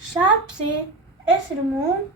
Sharp से S remove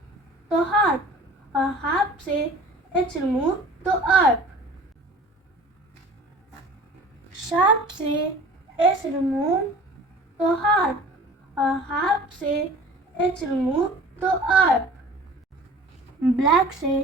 तो harp, और harp से H remove तो harp. Sharp से S remove तो harp, और harp से H remove तो harp. Black से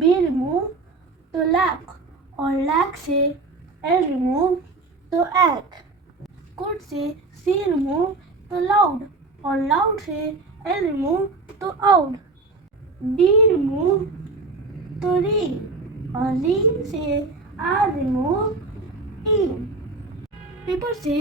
B remove तो lack, और lack से L remove तो ack. Good से C remove तो loud, और loud से L remove तो out. D remove तो ring, और ring से R remove in. Paper से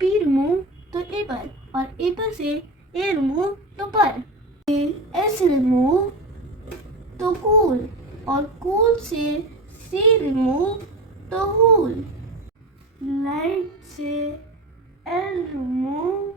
P remove तो apple, और apple से A remove तो पर. S remove तो cool, और cool से C remove तो whole. Light से L remove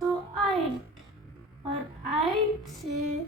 तो eight, और eight से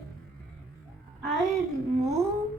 I remove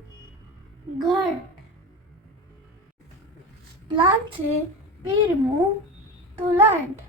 घट. Plant से P remove तो land,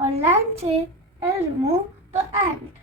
और land से L remove तो ant.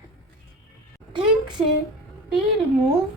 Think से T remove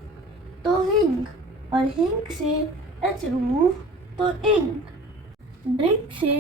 तो hink, और hink से H remove तो ink. Drink से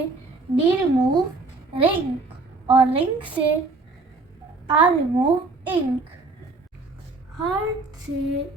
D remove ring, और ring से R remove ink. Heart से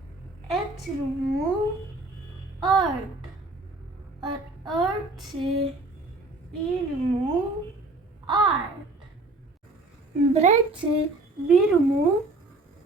H remove earth, और earth से E remove art. Bread से B remove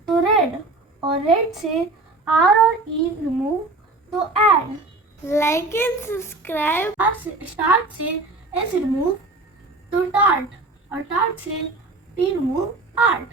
तो red, और red से R और E remove तो add. Like and subscribe. Start से S remove तो tart, और tart से T remove art.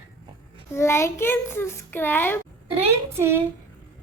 Like and subscribe. Train से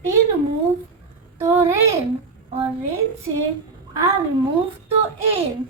T remove तो rain, और rain से R remove तो ain.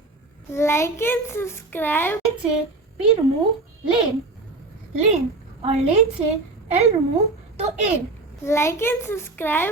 Like and subscribe. से P remove lane, lane, और lane से L remove तो ain. Like and subscribe.